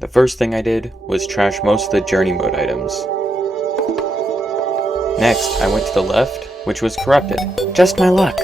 The first thing I did was trash most of the journey mode items. Next, I went to the left, which was corrupted. Just my luck.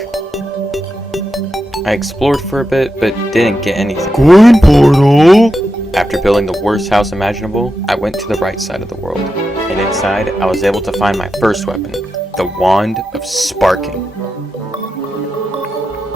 I explored for a bit, but didn't get anything. Coin portal! After building the worst house imaginable, I went to the right side of the world. And inside, I was able to find my first weapon, the Wand of Sparking.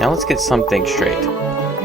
Now let's get something straight.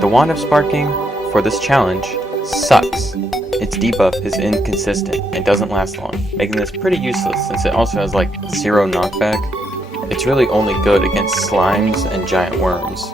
The Wand of Sparking, for this challenge, sucks. Its debuff is inconsistent and doesn't last long, making this pretty useless since it also has like 0 knockback. It's really only good against slimes and giant worms.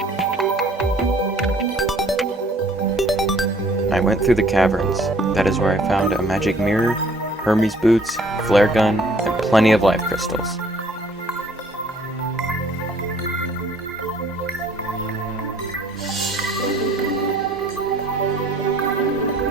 I went through the caverns. That is where I found a magic mirror, Hermes boots, flare gun, and plenty of life crystals.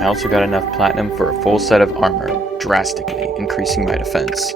I also got enough platinum for a full set of armor, drastically increasing my defense.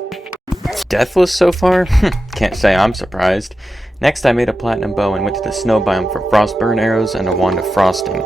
Deathless so far? Can't say I'm surprised. Next I made a platinum bow and went to the snow biome for frostburn arrows and a wand of frosting.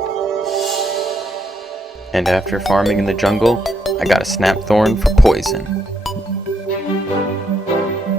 And after farming in the jungle, I got a snapthorn for poison.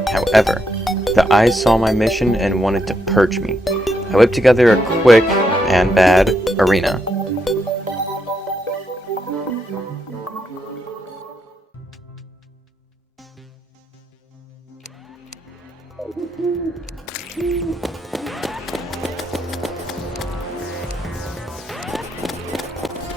However, the eyes saw my mission and wanted to purge me. I whipped together a quick and bad arena.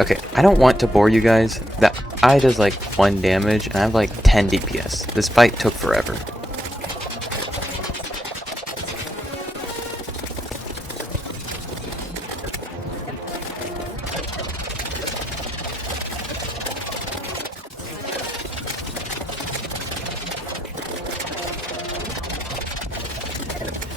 Okay, I don't want to bore you guys. That eye does like 1 damage and I have like 10 DPS. This fight took forever.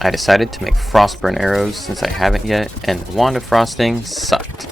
I decided to make frostburn arrows since I haven't yet, and the wand of frosting sucked.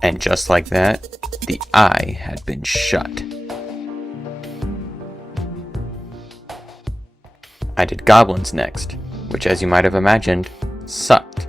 And just like that, the eye had been shut. I did goblins next, which as you might have imagined, sucked.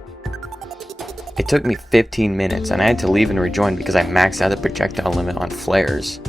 It took me 15 minutes and I had to leave and rejoin because I maxed out the projectile limit on flares.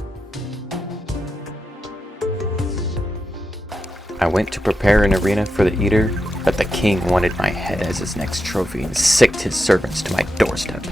I went to prepare an arena for the eater, but the king wanted my head as his next trophy and sicked his servants to my doorstep.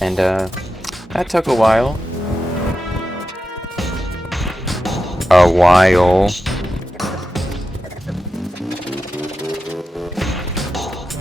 And that took a while.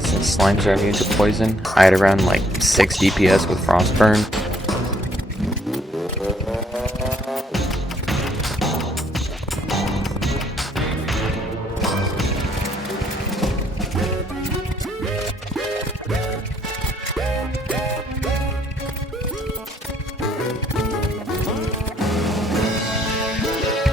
Since slimes are immune to poison, I had around like 6 DPS with frostburn.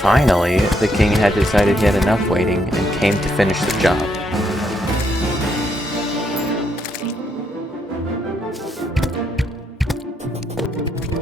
Finally, the king had decided he had enough waiting and came to finish the job.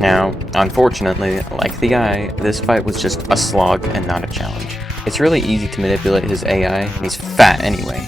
Now, unfortunately, like the eye, this fight was just a slog and not a challenge. It's really easy to manipulate his AI, and he's fat anyway.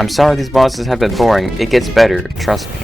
I'm sorry these bosses have been boring, it gets better, trust me.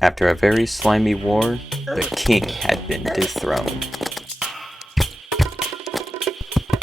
After a very slimy war, the king had been dethroned.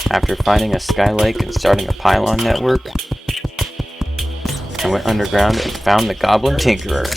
After finding a sky lake and starting a pylon network, I went underground and found the Goblin Tinkerer.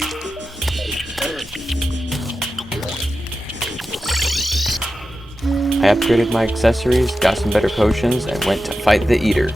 I upgraded my accessories, got some better potions, and went to fight the Eater.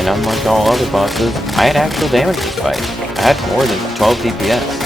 And unlike all other bosses, I had actual damage this fight. I had more than 12 DPS.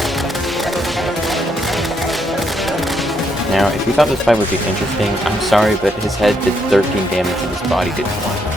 Now, if you thought this fight would be interesting, I'm sorry, but his head did 13 damage and his body did 1.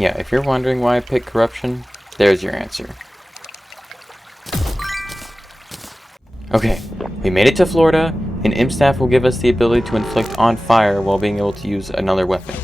Yeah, if you're wondering why I picked corruption, there's your answer. Okay, we made it to Florida, and Imp Staff will give us the ability to inflict on fire while being able to use another weapon.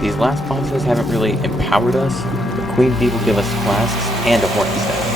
These last bosses haven't really empowered us, but Queen Bee will give us flasks and a horn staff.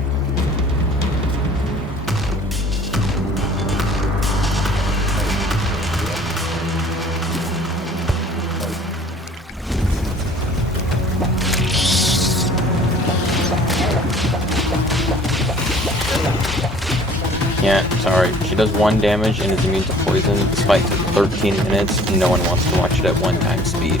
Yeah, sorry, she does 1 damage and is immune to poison. This fight took 13 minutes, and no one wants to watch it at 1x speed.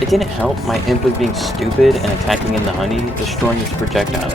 It didn't help, my imp was being stupid and attacking in the honey, destroying its projectiles.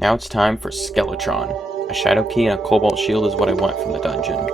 Now it's time for Skeletron. A Shadow Key and a Cobalt Shield is what I want from the dungeon.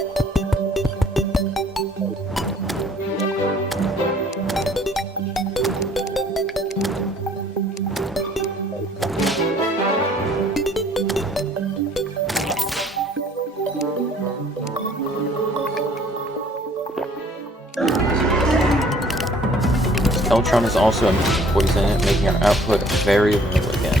Skeletron is also immune to poison, making our output very low again.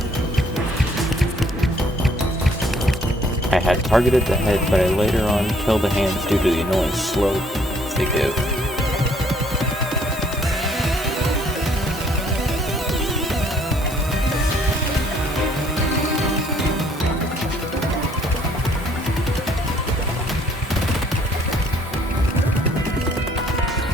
I had targeted the head, but I later on killed the hands due to the annoying slope they give.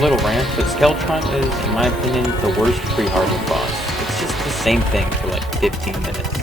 Little rant, but Skeletron is, in my opinion, the worst prehardmode boss. It's just the same thing for like 15 minutes.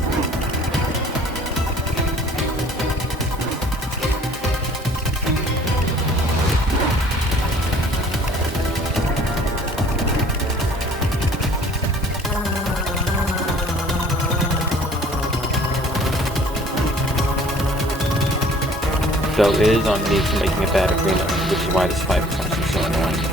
So it is on me for making a bad agreement, which is why this fight becomes so annoying.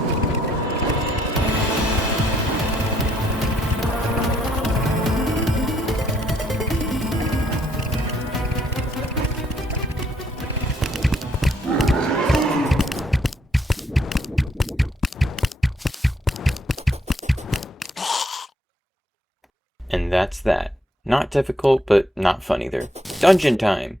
And that's that. Not difficult, but not fun either. Dungeon time!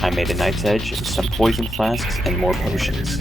I made a Knight's Edge, some poison flasks, and more potions.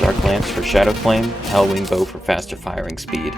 Dark Lance for Shadow Flame, Hellwing Bow for faster firing speed.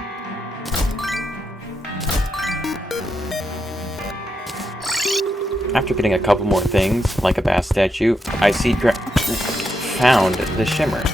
After getting a couple more things, like a bass statue, I found the Shimmer.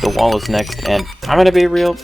The wall is next, and I'm gonna be real,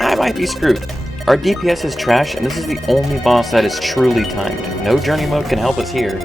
I might be screwed. Our DPS is trash, and this is the only boss that is truly timed. No journey mode can help us here.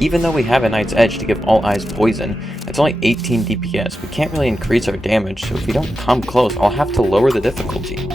Even though we have a Knight's Edge to give all eyes poison, it's only 18 DPS. We can't really increase our damage, so if we don't come close, I'll have to lower the difficulty.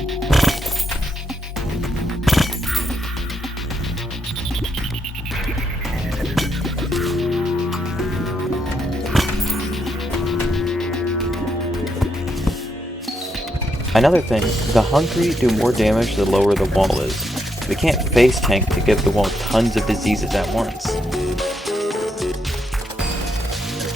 Another thing, the Hungry do more damage the lower the wall is. So we can't face tank to give the wall tons of diseases at once.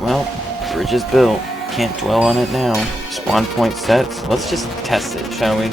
Well, bridge is built. Can't dwell on it now. Spawn point set, so let's just test it, shall we?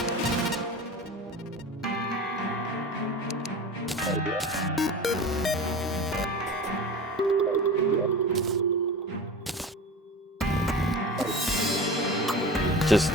Just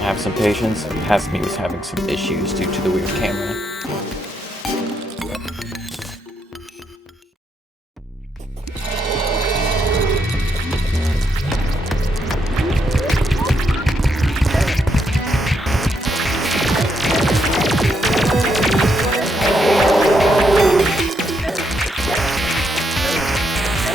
have some patience. Past me was having some issues due to the weird camera.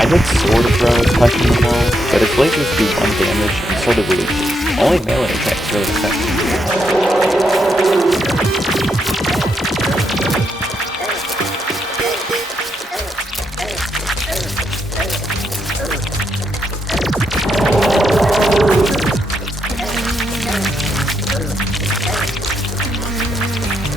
I did sort of throw his punch in the wall, but his lasers do 1 damage, and so do the leeches. Only melee attacks really effective.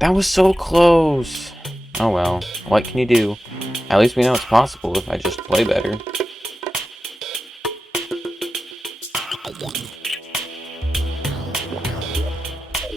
That was so close! Oh well, what can you do? At least we know it's possible if I just play better.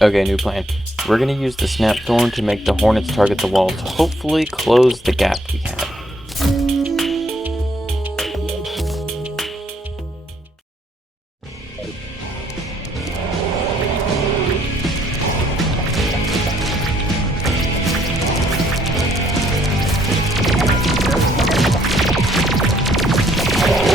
Okay, new plan. We're gonna use the snap thorn to make the hornets target the wall to hopefully close the gap we have.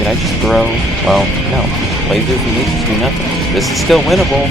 Did I just throw? Well, no. Lasers and leeches do nothing. This is still winnable.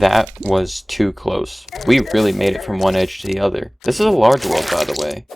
That was too close. We really made it from one edge to the other. This is a large world, by the way.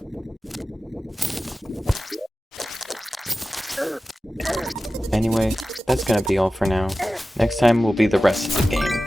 Anyway, that's gonna be all for now. Next time will be the rest of the game.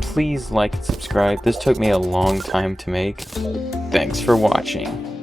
Please like and subscribe. This took me a long time to make. Thanks for watching.